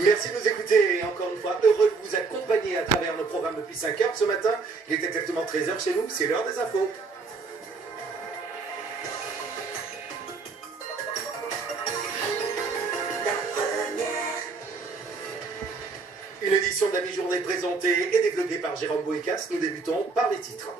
Merci de nous écouter et encore une fois, heureux de vous accompagner à travers nos programmes depuis 5 heures ce matin. Il est exactement 13 heures chez nous, c'est l'heure des infos. Une édition de la mi-journée présentée et développée par Jérôme Boécas. Nous débutons par les titres.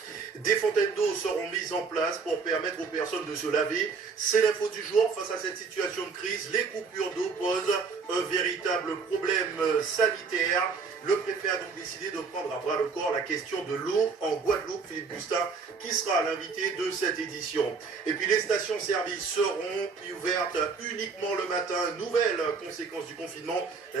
Des fontaines d'eau seront mises en place pour permettre aux personnes de se laver. C'est l'info du jour. Face à cette situation de crise, les coupures d'eau posent un véritable problème sanitaire. Le préfet a donc décidé de prendre à bras le corps la question de l'eau en Guadeloupe. Philippe Gustin, qui sera l'invité de cette édition. Et puis les stations-service seront ouvertes uniquement le matin. Nouvelle conséquence du confinement. La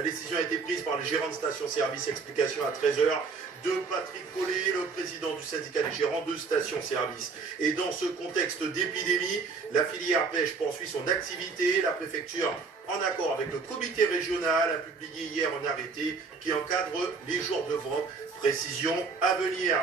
décision a été prise par les gérants de stations-service. Explication à 13h. De Patrick Collet, le président du syndicat des gérants de stations-service. Et dans ce contexte d'épidémie, la filière pêche poursuit son activité. La préfecture, en accord avec le comité régional, a publié hier un arrêté qui encadre les jours de vente. Précision à venir.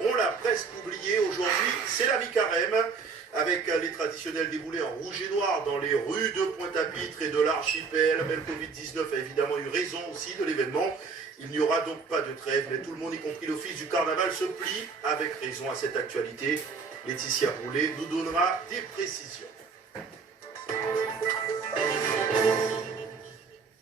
On l'a presque oublié, aujourd'hui, c'est la mi-carême, avec les traditionnels déboulés en rouge et noir dans les rues de Pointe-à-Pitre et de l'Archipel. Mais le Covid-19 a évidemment eu raison aussi de l'événement. Il n'y aura donc pas de trêve, mais tout le monde, y compris l'office du carnaval, se plie avec raison à cette actualité. Laetitia Broulet nous donnera des précisions.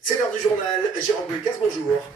C'est l'heure du journal. Jérôme Boécas, bonjour.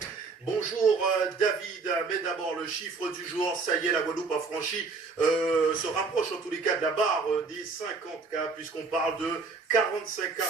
Bonjour David, mais d'abord le chiffre du jour, ça y est, la Guadeloupe a franchi, se rapproche en tous les cas de la barre des 50 cas, puisqu'on parle de 45 cas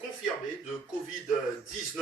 confirmés de Covid-19.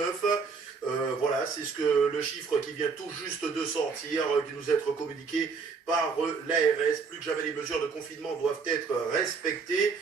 Voilà, c'est le chiffre qui vient tout juste de sortir, qui nous être communiqué par l'ARS. Plus que jamais, les mesures de confinement doivent être respectées.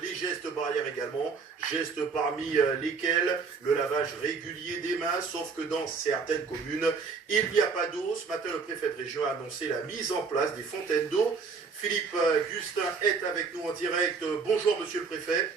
Les gestes barrières également, gestes parmi lesquels le lavage régulier des mains, sauf que dans certaines communes, il n'y a pas d'eau. Ce matin, le préfet de région a annoncé la mise en place des fontaines d'eau. Philippe Gustin est avec nous en direct. Bonjour, monsieur le préfet.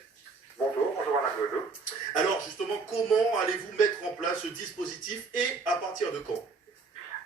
Bonjour à la Guadeloupe. Alors justement, comment allez-vous mettre en place ce dispositif et à partir de quand?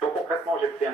Donc concrètement, j'ai pris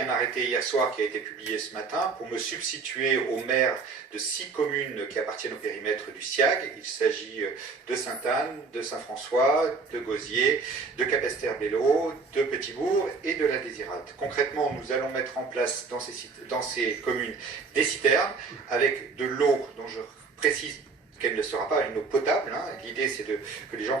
un arrêté hier soir qui a été publié ce matin pour me substituer au maire de 6 communes qui appartiennent au périmètre du SIAG. Il s'agit de Sainte-Anne, de Saint-François, de Gosier, de Capesterre-Belle-Eau, de Petit-Bourg et de la Désirade. Concrètement, nous allons mettre en place dans ces communes des citernes avec de l'eau dont je précise qu'elle ne sera pas une eau potable. L'idée, c'est que les gens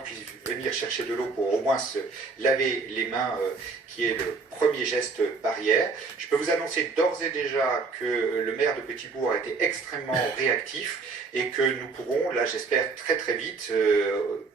puissent venir chercher de l'eau pour au moins se laver les mains, qui est le premier geste barrière. Je peux vous annoncer d'ores et déjà que le maire de Petit-Bourg a été extrêmement réactif et que nous pourrons, là j'espère très très vite,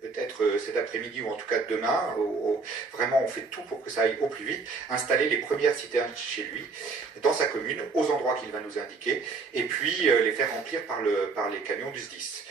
peut-être cet après-midi ou en tout cas demain, vraiment on fait tout pour que ça aille au plus vite, installer les premières citernes chez lui, dans sa commune, aux endroits qu'il va nous indiquer, et puis les faire remplir par les camions du SDIS.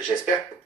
J'espère qu'ils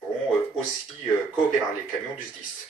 pourront aussi coopérer par les camions du SDIS.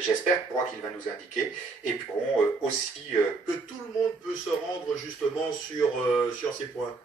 J'espère qu'il va nous indiquer et pourront aussi... Que tout le monde peut se rendre justement sur ces points.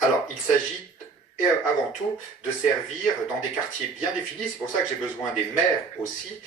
Alors il s'agit avant tout de servir dans des quartiers bien définis. C'est pour ça que j'ai besoin des maires aussi,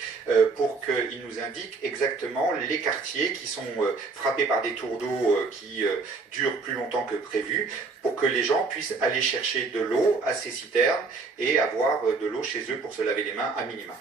pour qu'ils nous indiquent exactement les quartiers qui sont frappés par des tours d'eau qui durent plus longtemps que prévu, pour que les gens puissent aller chercher de l'eau à ces citernes et avoir de l'eau chez eux pour se laver les mains à minima.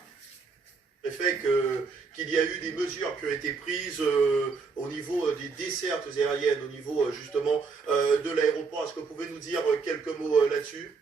Le fait qu'il y a eu des mesures qui ont été prises au niveau des dessertes aériennes, au niveau justement de l'aéroport. Est-ce que vous pouvez nous dire quelques mots là-dessus?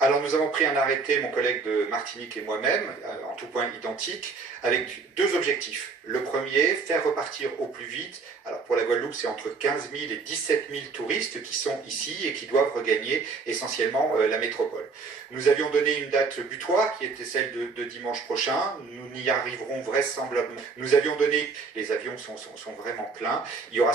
Alors nous avons pris un arrêté, mon collègue de Martinique et moi-même, en tout point identique, avec 2 objectifs. Le premier, faire repartir au plus vite. Alors pour la Guadeloupe, c'est entre 15 000 et 17 000 touristes qui sont ici et qui doivent regagner essentiellement la métropole. Nous avions donné une date butoir qui était celle de dimanche prochain. Nous n'y arriverons vraisemblablement. Nous avions donné, les avions sont vraiment pleins. Il y aura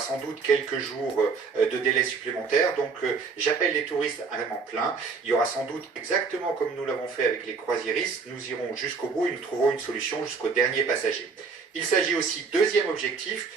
sans doute quelques jours de délai supplémentaire. Donc j'appelle les touristes à vraiment plein. Il y aura sans doute, exactement comme nous l'avons fait avec les croisiéristes, nous irons jusqu'au bout et nous trouverons une solution jusqu'au dernier passager. Il s'agit aussi, deuxième objectif,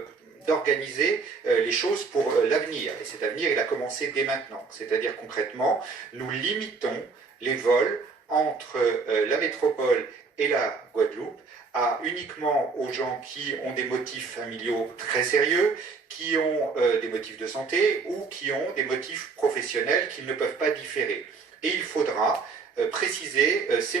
d'organiser les choses pour l'avenir. Et cet avenir, il a commencé dès maintenant. C'est-à-dire concrètement, nous limitons les vols entre la métropole et la Guadeloupe à uniquement aux gens qui ont des motifs familiaux très sérieux, qui ont des motifs de santé ou qui ont des motifs professionnels qu'ils ne peuvent pas différer. Et il faudra préciser ces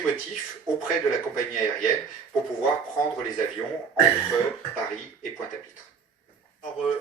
motifs auprès de la compagnie aérienne pour pouvoir prendre les avions entre Paris et Pointe-à-Pitre.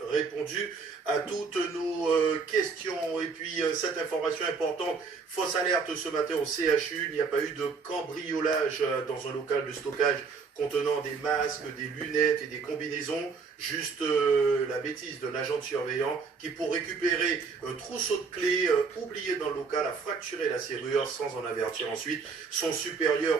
Répondu à toutes nos questions. Et puis cette information importante, fausse alerte ce matin au CHU, il n'y a pas eu de cambriolage dans un local de stockage contenant des masques, des lunettes et des combinaisons. Juste la bêtise d'un agent de surveillant qui, pour récupérer un trousseau de clés oublié dans le local, a fracturé la serrure sans en avertir ensuite son supérieur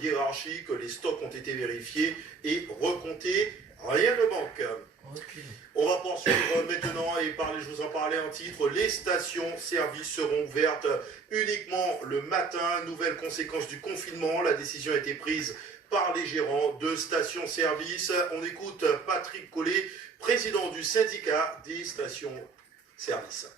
hiérarchique. Les stocks ont été vérifiés et recomptés. Rien ne manque. Okay. On va poursuivre maintenant et je vous en parlais en titre, les stations-service seront ouvertes uniquement le matin. Nouvelle conséquence du confinement, la décision a été prise par les gérants de stations-service. On écoute Patrick Collet, président du syndicat des stations-service.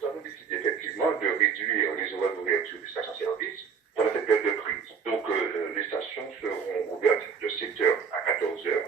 Nous avons décidé effectivement de réduire les horaires d'ouverture des stations-service pendant cette période de crise. Donc les stations seront ouvertes de 7h à 14h.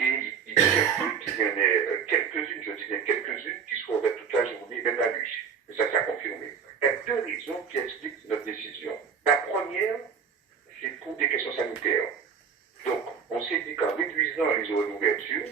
Et il se peut qu'il y en ait quelques-unes, je dirais quelques-unes, qui soient ouvertes toute la journée, même la nuit. Et ça s'est confirmé. Il y a deux raisons qui expliquent notre décision. La première, c'est pour des questions sanitaires. Donc, on s'est dit qu'en réduisant les horaires d'ouverture,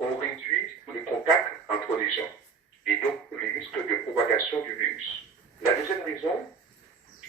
on réduit les contacts entre les gens. Et donc, les risques de propagation du virus. La deuxième raison,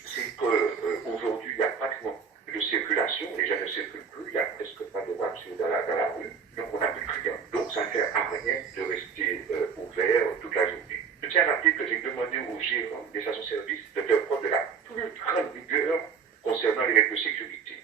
c'est qu'aujourd'hui, il y a pratiquement de circulation, les gens ne circulent plus, il n'y a presque pas de voitures dans la rue, donc on n'a plus de clients. Donc ça ne sert à rien de rester ouvert toute la journée. Je tiens à rappeler que j'ai demandé aux gérants des stations-service de faire preuve de la plus grande rigueur concernant les règles de sécurité,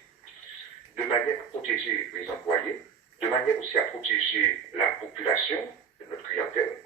de manière à protéger les employés, de manière aussi à protéger la population, notre clientèle,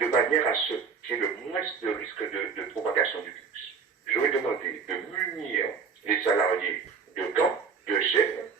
de manière à ce qu'il y ait le moins de risque de propagation du virus. J'aurais demandé de munir les salariés de gants, de gel,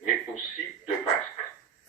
mais aussi de masques.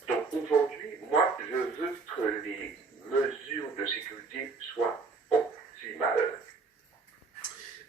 Donc aujourd'hui, moi, je veux que les mesures de sécurité soient optimales.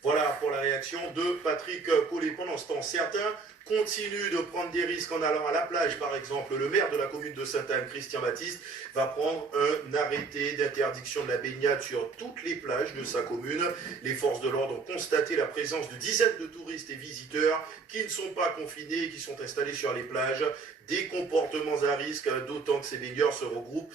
Voilà pour la réaction de Patrick Collet. Pendant ce temps, certains continuent de prendre des risques en allant à la plage. Par exemple, le maire de la commune de Sainte-Anne, Christian Baptiste, va prendre un arrêté d'interdiction de la baignade sur toutes les plages de sa commune. Les forces de l'ordre ont constaté la présence de dizaines de touristes et visiteurs qui ne sont pas confinés et qui sont installés sur les plages. Des comportements à risque, d'autant que ces baigneurs se regroupent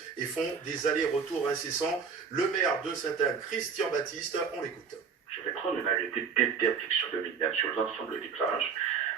et font des allers-retours incessants. Le maire de Sainte-Anne, Christian Baptiste, on l'écoute. Je vais prendre un arrêté d'interdiction de baignade sur l'ensemble des plages,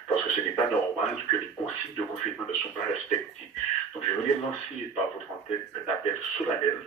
parce que ce n'est pas normal que les consignes de confinement ne sont pas respectées. Donc je voulais lancer par votre antenne un appel solennel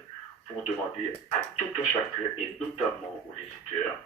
pour demander à tout un chacun, et notamment aux visiteurs,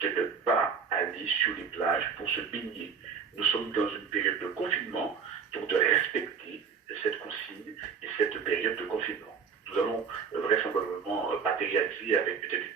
de ne pas aller sur les plages pour se baigner. Nous sommes dans une période de confinement, donc de respecter cette consigne et cette période de confinement. Nous allons vraisemblablement matérialiser avec peut-être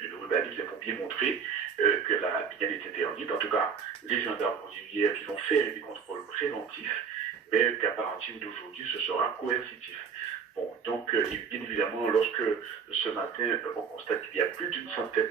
une rubalise pour bien montrer que la baignade est interdite. En tout cas, les gendarmes hier qui vont faire des contrôles préventifs, mais qu'à partir d'aujourd'hui, ce sera coercitif. Bon, donc, bien évidemment, lorsque ce matin, on constate qu'il y a plus d'une centaine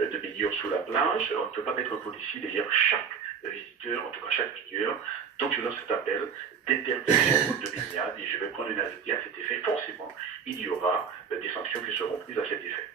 de baigneurs sous la plage, on ne peut pas mettre un policier derrière chaque visiteur, en tout cas chaque baigneur. Donc, je lance cet appel d'interdiction de baignade et je vais prendre une arrêté à cet effet. Forcément, il y aura des sanctions qui seront prises à cet effet.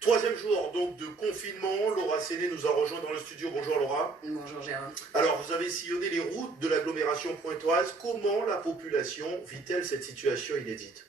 Troisième jour donc de confinement, Laura Séné nous a rejoint dans le studio. Bonjour Laura. Bonjour Gérard. Alors vous avez sillonné les routes de l'agglomération pointoise. Comment la population vit-elle cette situation inédite ?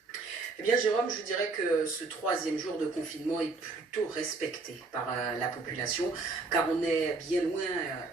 Eh bien Jérôme, je dirais que ce troisième jour de confinement est plutôt respecté par la population, car on est bien loin,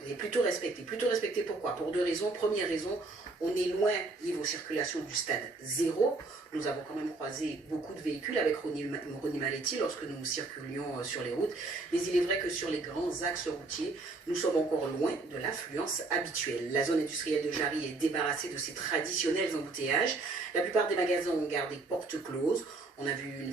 il est plutôt respecté. Plutôt respecté pourquoi ? Pour deux raisons. Première raison, on est loin niveau circulation du stade 0. Nous avons quand même croisé beaucoup de véhicules avec Ronnie Maletti lorsque nous circulions sur les routes. Mais il est vrai que sur les grands axes routiers, nous sommes encore loin de l'affluence habituelle. La zone industrielle de Jarry est débarrassée de ses traditionnels embouteillages. La plupart des magasins ont gardé portes closes. On a vu une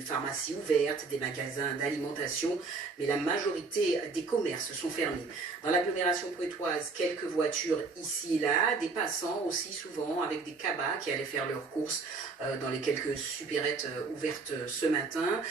pharmacie ouverte, des magasins d'alimentation, mais la majorité des commerces sont fermés. Dans l'agglomération pointoise, quelques voitures ici et là, des passants aussi souvent avec des cabas qui allaient faire leurs courses dans lesquels quelques supérettes ouvertes ce matin,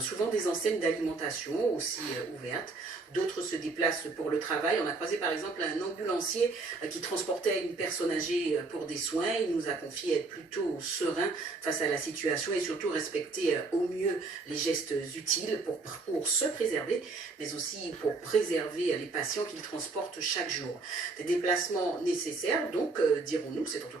souvent des enseignes d'alimentation aussi ouvertes. D'autres se déplacent pour le travail. On a croisé par exemple un ambulancier qui transportait une personne âgée pour des soins. Il nous a confié être plutôt serein face à la situation et surtout respecter au mieux les gestes utiles pour se préserver, mais aussi pour préserver les patients qu'il transporte chaque jour. Des déplacements nécessaires, donc, dirons-nous, c'est en tout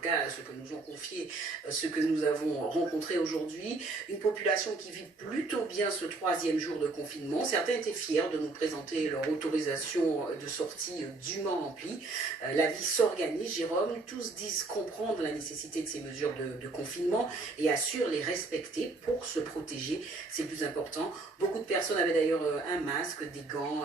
cas ce que nous ont confié, ce que nous avons rencontré aujourd'hui. Une population qui vit plutôt bien ce 3e jour de confinement. Certains étaient fiers de nous présenter leur autorisation de sortie dûment remplie. La vie s'organise, Jérôme. Tous disent comprendre la nécessité de ces mesures de confinement et assurent les respecter pour se protéger. C'est le plus important. Beaucoup de personnes avaient d'ailleurs un masque, des gants,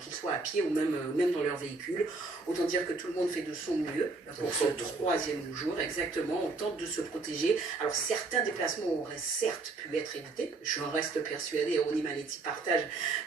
qu'ils soient à pied ou même dans leur véhicule. Autant dire que tout le monde fait de son mieux pour ce 3e jour. Exactement, on tente de se protéger. Alors certains déplacements auraient certes pu être évités. Je reste persuadée, Ronnie Maletti partage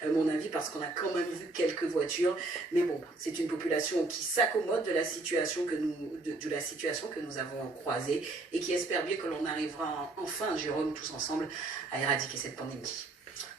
mon avis parce qu'on a quand même vu quelques voitures. Mais bon, c'est une population qui s'accommode de la situation que nous avons croisée et qui espère bien que l'on arrivera enfin, Jérôme, tous ensemble, à éradiquer cette pandémie.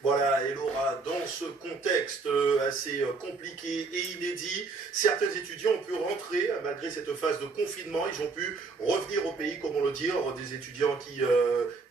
Voilà, et Laura, dans ce contexte assez compliqué et inédit, certains étudiants ont pu rentrer, malgré cette phase de confinement, ils ont pu revenir au pays, comme on le dit, des étudiants qui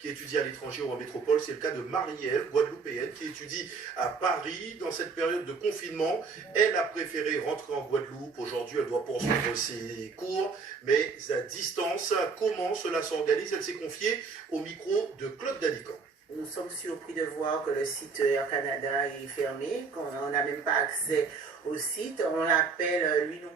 étudient à l'étranger ou en métropole. C'est le cas de Marielle, guadeloupéenne, qui étudie à Paris. Dans cette période de confinement, elle a préféré rentrer en Guadeloupe. Aujourd'hui, elle doit poursuivre ses cours, mais à distance. Comment cela s'organise? Elle s'est confiée au micro de Claude Danican. Nous sommes surpris de voir que le site Air Canada est fermé, qu'on n'a même pas accès au site. On l'appelle lui non.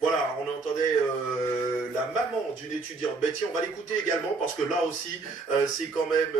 Voilà, on entendait la maman d'une étudiante. Ben tiens, on va l'écouter également parce que là aussi, c'est quand même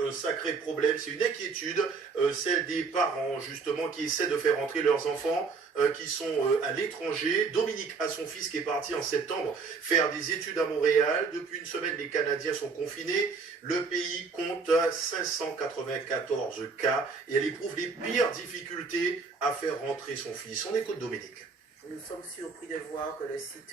un sacré problème. C'est une inquiétude, celle des parents justement qui essaient de faire rentrer leurs enfants qui sont à l'étranger. Dominique a son fils qui est parti en septembre faire des études à Montréal. Depuis une semaine, les Canadiens sont confinés. Le pays compte 594 cas et elle éprouve les pires difficultés à faire rentrer son fils. On écoute Dominique. Nous sommes surpris de voir que le site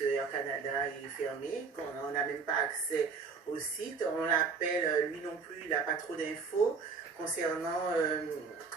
Air Canada est fermé, qu'on n'a même pas accès au site. On l'appelle, lui non plus, il n'a pas trop d'infos concernant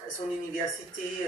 son université.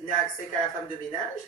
Il n'a accès qu'à la femme de ménage.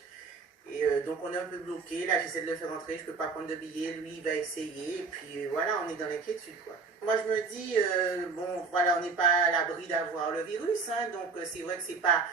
Et donc on est un peu bloqué. Là, j'essaie de le faire rentrer, je ne peux pas prendre de billets. Lui, il va essayer. Et puis voilà, on est dans l'inquiétude, quoi. Moi, je me dis, bon, voilà, on n'est pas à l'abri d'avoir le virus. Hein, donc c'est vrai que c'est pas...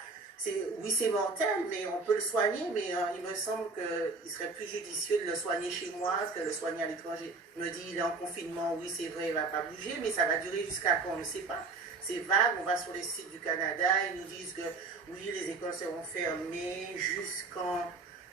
Oui, c'est mortel, mais on peut le soigner, mais il me semble qu'il serait plus judicieux de le soigner chez moi que de le soigner à l'étranger. Je me dis, il est en confinement, oui, c'est vrai, il ne va pas bouger, mais ça va durer jusqu'à quand, on ne sait pas. C'est vague, on va sur les sites du Canada, ils nous disent que oui, les écoles seront fermées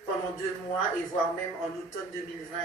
pendant 2 mois, et voire même en automne 2020.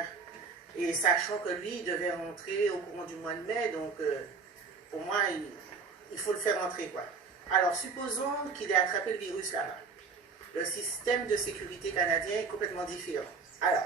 Et sachant que lui, il devait rentrer au courant du mois de mai, donc pour moi, il faut le faire rentrer, quoi. Alors, supposons qu'il ait attrapé le virus là-bas. Le système de sécurité canadien est complètement différent. Alors,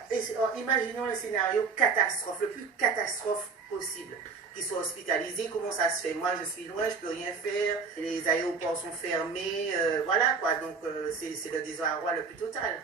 imaginons le scénario catastrophe, le plus catastrophe possible. Qu'il soit hospitalisé, comment ça se fait? Moi, je suis loin, je ne peux rien faire. Les aéroports sont fermés, voilà quoi. Donc, c'est le désarroi le plus total.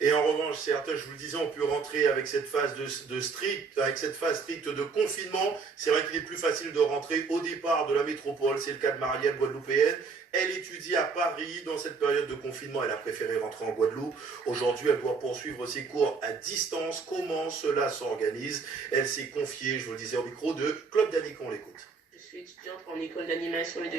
Et en revanche, certains, je vous le disais, ont pu rentrer avec cette phase stricte de confinement. C'est vrai qu'il est plus facile de rentrer au départ de la métropole. C'est le cas de Marielle, guadeloupéenne. Elle étudie à Paris. Dans cette période de confinement, elle a préféré rentrer en Guadeloupe. Aujourd'hui, elle doit poursuivre ses cours à distance. Comment cela s'organise? Elle s'est confiée, je vous le disais, au micro de Claude Danican. On l'écoute. Je suis étudiante en école d'animation et de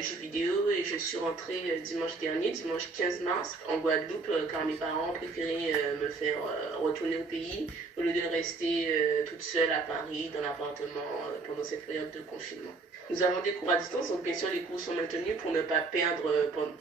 jeux vidéo et je suis rentrée dimanche dernier, dimanche 15 mars, en Guadeloupe, car mes parents ont préféré me faire retourner au pays au lieu de rester toute seule à Paris dans l'appartement pendant cette période de confinement. Nous avons des cours à distance, donc bien sûr les cours sont maintenus pour ne pas perdre pendant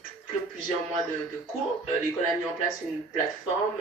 plusieurs mois de cours. L'école a mis en place une plateforme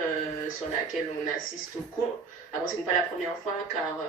sur laquelle on assiste aux cours. Après, ce n'est pas la première fois car...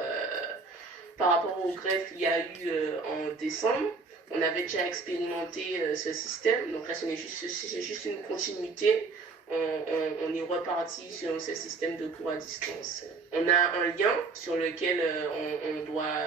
par rapport au greffe qu'il y a eu en décembre, on avait déjà expérimenté ce système. Donc là, c'est juste une continuité. On est reparti sur ce système de cours à distance. On a un lien sur lequel on doit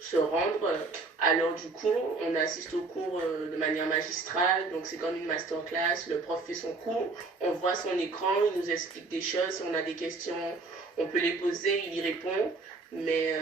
se rendre à l'heure du cours. On assiste au cours de manière magistrale, donc c'est comme une masterclass. Le prof fait son cours, on voit son écran, il nous explique des choses. Si on a des questions, on peut les poser, il y répond. mais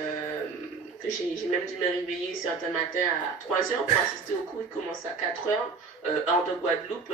que j'ai même dû me réveiller certains matins à 3 heures pour assister au cours qui commence à 4 heures, heure de Guadeloupe,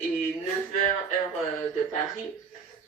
et 9 heures, heure de Paris.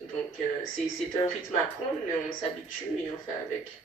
Donc c'est un rythme à prendre, mais on s'habitue et on fait avec.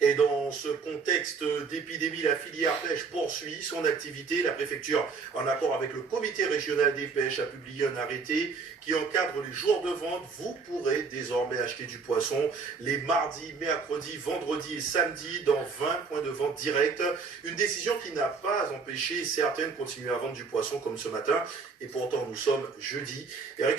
Et dans ce contexte d'épidémie, la filière pêche poursuit son activité. La préfecture, en accord avec le comité régional des pêches, a publié un arrêté qui encadre les jours de vente. Vous pourrez désormais acheter du poisson les mardis, mercredis, vendredis et samedis dans 20 points de vente directs. Une décision qui n'a pas empêché certaines de continuer à vendre du poisson comme ce matin. Et pourtant, nous sommes jeudi. Eric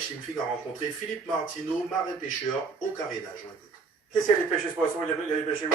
Schimfing a rencontré Philippe Martineau, marin pêcheur au carénage. Qu'est-ce qu'il y a des pêches ce poisson? Il y a des pêches où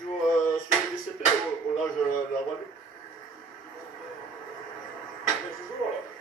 sur le DCP, au large de la Guadeloupe.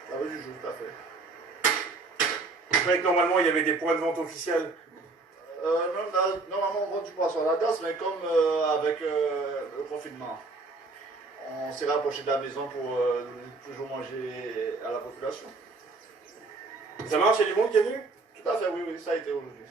La rue du jour, tout à fait. Je croyais que normalement il y avait des points de vente officiels. Normalement on vend du poisson à la tasse, mais comme avec le confinement, on s'est rapproché de la maison pour toujours manger à la population. Ça marche? Il y a du monde qui est venu? Tout à fait, oui, ça a été aujourd'hui.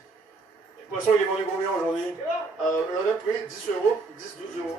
Le poisson il est vendu combien aujourd'hui? Le même prix, 10 euros, 10-12 euros.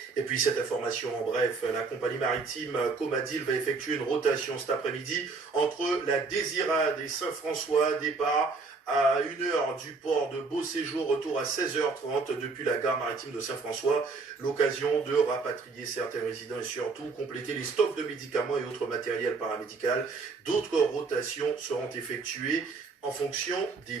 Et puis cette information en bref, la compagnie maritime Comadil va effectuer une rotation cet après-midi entre la Désirade et Saint-François, départ à 1h du port de Beau Séjour, retour à 16h30 depuis la gare maritime de Saint-François. L'occasion de rapatrier certains résidents et surtout compléter les stocks de médicaments et autres matériels paramédical. D'autres rotations seront effectuées en fonction des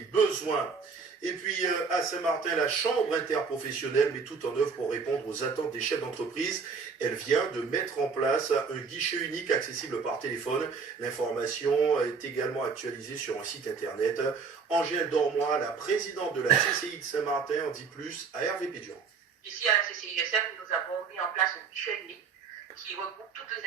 besoins. Et puis à Saint-Martin, la chambre interprofessionnelle met tout en œuvre pour répondre aux attentes des chefs d'entreprise. Elle vient de mettre en place un guichet unique accessible par téléphone. L'information est également actualisée sur un site internet. Angèle Dormois, la présidente de la CCI de Saint-Martin, en dit plus à Hervé Pédian. Ici à la CCISM, nous avons mis en place un guichet unique qui regroupe toutes les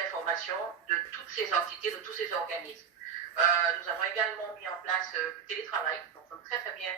informations de toutes ces entités, de tous ces organismes. Nous avons également mis en place le télétravail, donc on fonctionne très très bien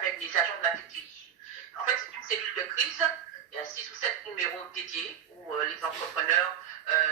avec les agents de la TTI. En fait, c'est une cellule de crise. Il y a 6 ou 7 numéros dédiés où les entrepreneurs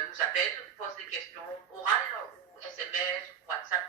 nous appellent, nous posent des questions orales ou SMS ou WhatsApp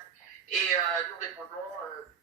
et nous répondons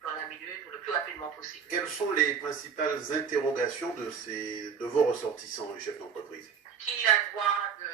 dans la minute ou le plus rapidement possible. Quelles sont les principales interrogations de vos ressortissants, les chefs d'entreprise? Qui a le droit de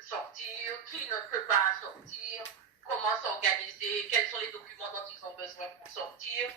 sortir, qui ne peut pas sortir, comment s'organiser, quels sont les documents dont ils ont besoin pour sortir,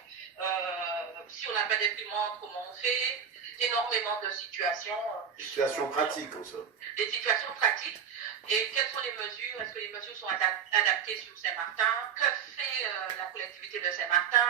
si on n'a pas d'imprimante, comment on fait, énormément de situations. Situations pratiques en somme. Des situations pratiques. Et quelles sont les mesures? Est-ce que les mesures sont adaptées sur Saint-Martin? Que fait la collectivité de Saint-Martin?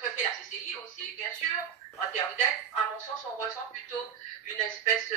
Que fait la CCI aussi, bien sûr? En termes d'aide, à mon sens, on ressent plutôt une espèce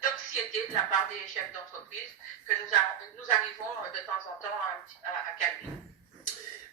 d'anxiété de la part des chefs d'entreprise que nous arrivons de temps en temps à calmer.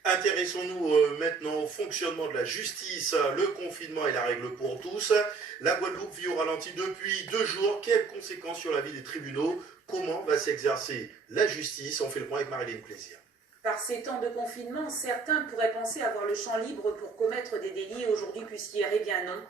Intéressons-nous maintenant au fonctionnement de la justice. Le confinement est la règle pour tous. La Guadeloupe vit au ralenti depuis 2 jours. Quelles conséquences sur la vie des tribunaux? Comment va s'exercer la justice? On fait le point avec Marilyn Plaisir. Par ces temps de confinement, certains pourraient penser avoir le champ libre pour commettre des délits aujourd'hui puisqu'hier, eh bien non.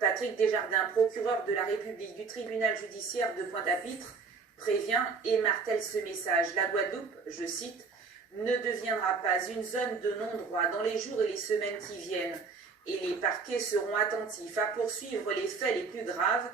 Patrick Desjardins, procureur de la République du tribunal judiciaire de Pointe-à-Pitre, prévient et martèle ce message. La Guadeloupe, je cite, ne deviendra pas une zone de non-droit dans les jours et les semaines qui viennent, et les parquets seront attentifs à poursuivre les faits les plus graves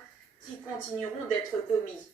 qui continueront d'être commis.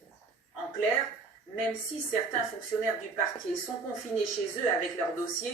En clair, même si certains fonctionnaires du parquet sont confinés chez eux avec leur dossier,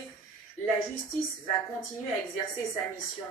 la justice va continuer à exercer sa mission.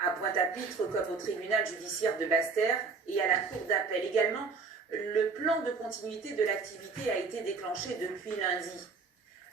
À Pointe-à-Pitre comme au tribunal judiciaire de Basse-Terre et à la cour d'appel également, le plan de continuité de l'activité a été déclenché depuis lundi.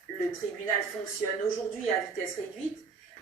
Le tribunal fonctionne aujourd'hui à vitesse réduite,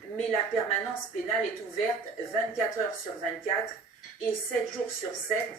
mais la permanence pénale est ouverte 24 heures sur 24 et 7 jours sur 7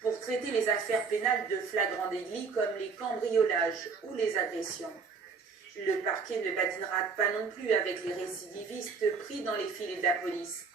pour traiter les affaires pénales de flagrant délit comme les cambriolages ou les agressions. Le parquet ne badinera pas non plus avec les récidivistes pris dans les filets de la police.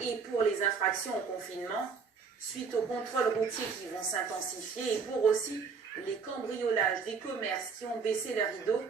Et pour les infractions au confinement, suite aux contrôles routiers qui vont s'intensifier et pour aussi les cambriolages des commerces qui ont baissé leurs rideaux,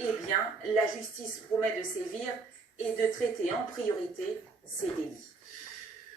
eh bien, la justice promet de sévir et de traiter en priorité ces délits.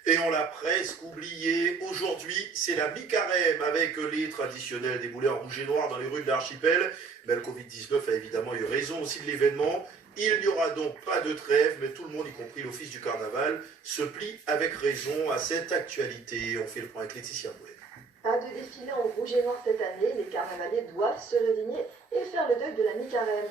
Et on l'a presque oublié, aujourd'hui c'est la mi-carême avec les traditionnels déboulés en rouge et noir dans les rues de l'archipel. Mais le Covid-19 a évidemment eu raison aussi de l'événement. Il n'y aura donc pas de trêve, mais tout le monde, y compris l'Office du Carnaval, se plie avec raison à cette actualité. On fait le point avec Laetitia Boulet. Pas de défilé en rouge et noir cette année, les carnavaliers doivent se résigner et faire le deuil de la mi-carême.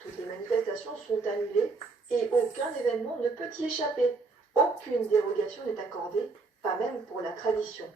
Toutes les manifestations sont annulées et aucun événement ne peut y échapper. Aucune dérogation n'est accordée, pas même pour la tradition.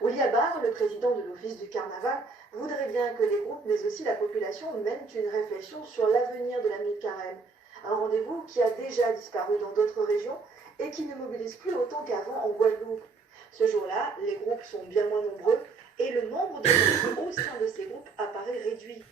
William Barr, le président de l'Office du Carnaval, voudrait bien que les groupes, mais aussi la population, mènent une réflexion sur l'avenir de la mi-carême. Un rendez-vous qui a déjà disparu dans d'autres régions et qui ne mobilise plus autant qu'avant en Guadeloupe. Ce jour-là, les groupes sont bien moins nombreux et le nombre de groupes au sein de ces groupes apparaît réduit.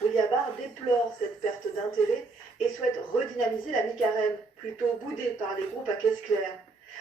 William Barr déplore cette perte d'intérêt et souhaite redynamiser la mi-carême, plutôt boudée par les groupes à caisse claire.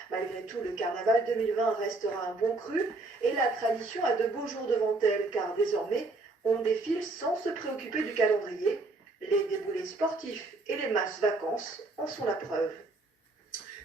Malgré tout, le carnaval 2020 restera un bon cru et la tradition a de beaux jours devant elle, car désormais, on défile sans se préoccuper du calendrier. Les déboulés sportifs et les masses vacances en sont la preuve.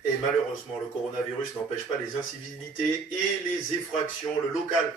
Et malheureusement, le coronavirus n'empêche pas les incivilités et les effractions. Le local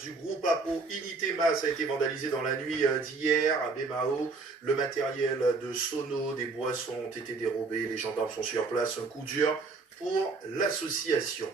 du groupe APO Unité Masse a été vandalisé dans la nuit d'hier à Bémao. Le matériel de sono, des boissons ont été dérobés. Les gendarmes sont sur place. Un coup dur pour l'association.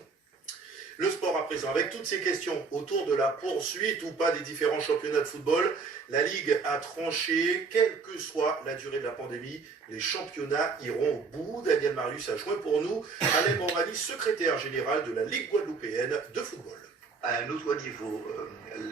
Le sport à présent, avec toutes ces questions autour de la poursuite ou pas des différents championnats de football, la Ligue a tranché, quelle que soit la durée de la pandémie, les championnats iront au bout. Daniel Marius a joint pour nous Alain Morali, secrétaire général de la Ligue guadeloupéenne de football. À un autre niveau,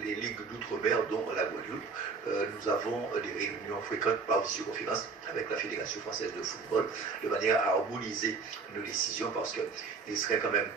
les ligues d'outre-mer, dont la Guadeloupe, nous avons des réunions fréquentes par visioconférence avec la Fédération française de football, de manière à harmoniser nos décisions, parce qu'il serait quand même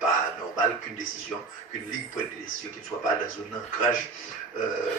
pas normal qu'une ligue prenne des décisions qui ne soient pas dans un ancrage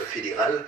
fédéral,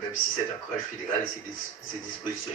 même si cet ancrage fédéral et ces dispositions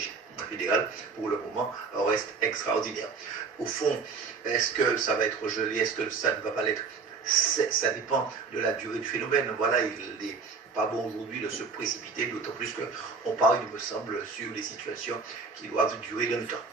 fédérales, pour le moment, restent extraordinaires. Au fond, est-ce que ça va être gelé, est-ce que ça ne va pas l'être? Ça dépend de la durée du phénomène. Voilà, il n'est pas bon aujourd'hui de se précipiter, d'autant plus qu'on parle, il me semble, sur des situations qui doivent durer dans le temps.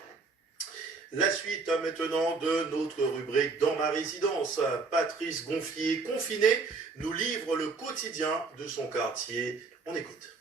La suite maintenant de notre rubrique Dans ma résidence. Patrice Gonflier, confiné, nous livre le quotidien de son quartier. On écoute.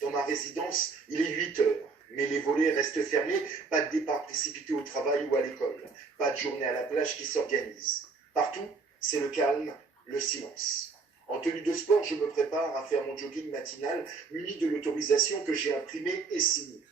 Dans ma résidence, il est 8 heures, mais les volets restent fermés. Pas de départ précipité au travail ou à l'école. Pas de journée à la plage qui s'organise. Partout, c'est le calme, le silence. En tenue de sport, je me prépare à faire mon jogging matinal, muni de l'autorisation que j'ai imprimée et signée.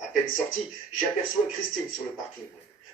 À peine sortie, j'aperçois Christine sur le parking.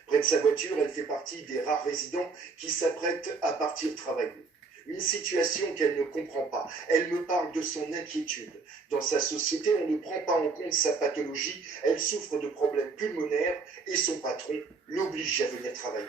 Près de sa voiture, elle fait partie des rares résidents qui s'apprêtent à partir travailler. Une situation qu'elle ne comprend pas. Elle me parle de son inquiétude. Dans sa société, on ne prend pas en compte sa pathologie. Elle souffre de problèmes pulmonaires et son patron l'oblige à venir travailler.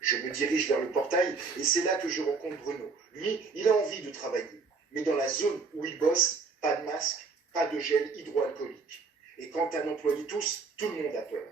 Je me dirige vers le portail et c'est là que je rencontre Bruno. Lui, il a envie de travailler. Mais dans la zone où il bosse, pas de masque, pas de gel hydroalcoolique. Et quand un employé tousse, tout le monde a peur.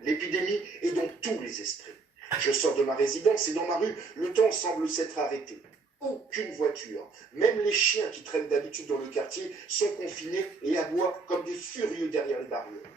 L'épidémie est dans tous les esprits. Je sors de ma résidence et dans ma rue, le temps semble s'être arrêté. Aucune voiture, même les chiens qui traînent d'habitude dans le quartier, sont confinés et aboient comme des furieux derrière les barrières.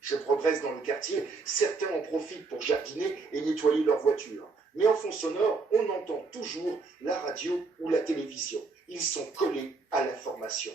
Je progresse dans le quartier, certains en profitent pour jardiner et nettoyer leur voiture. Mais en fond sonore, on entend toujours la radio ou la télévision. Ils sont collés à l'information.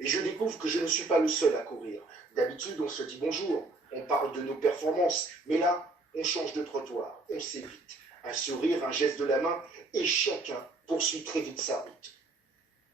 Et je découvre que je ne suis pas le seul à courir. D'habitude, on se dit bonjour, on parle de nos performances, mais là, on change de trottoir, on s'évite. Un sourire, un geste de la main, et chacun poursuit très vite sa route.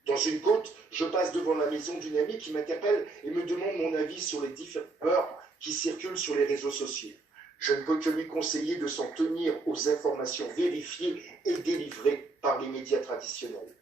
Dans une côte, je passe devant la maison d'une amie qui m'interpelle et me demande mon avis sur les différentes peurs qui circulent sur les réseaux sociaux. Je ne peux que lui conseiller de s'en tenir aux informations vérifiées et délivrées par les médias traditionnels.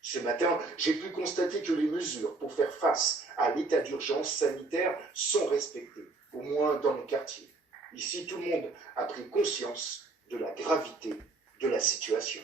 Ce matin, j'ai pu constater que les mesures pour faire face à l'état d'urgence sanitaire sont respectées, au moins dans mon quartier. Ici, tout le monde a pris conscience de la gravité de la situation.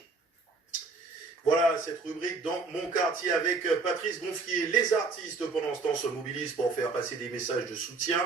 Voilà cette rubrique dans mon quartier avec Patrice Gonflier. Les artistes, pendant ce temps, se mobilisent pour faire passer des messages de soutien.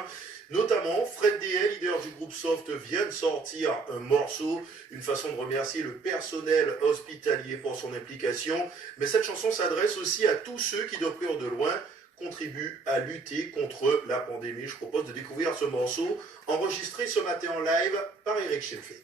Notamment, Fred DL, leader du groupe Soft, vient de sortir un morceau, une façon de remercier le personnel hospitalier pour son implication. Mais cette chanson s'adresse aussi à tous ceux qui, de près ou de loin, contribuent à lutter contre la pandémie. Je propose de découvrir ce morceau, enregistré ce matin en live par Eric Scheffel.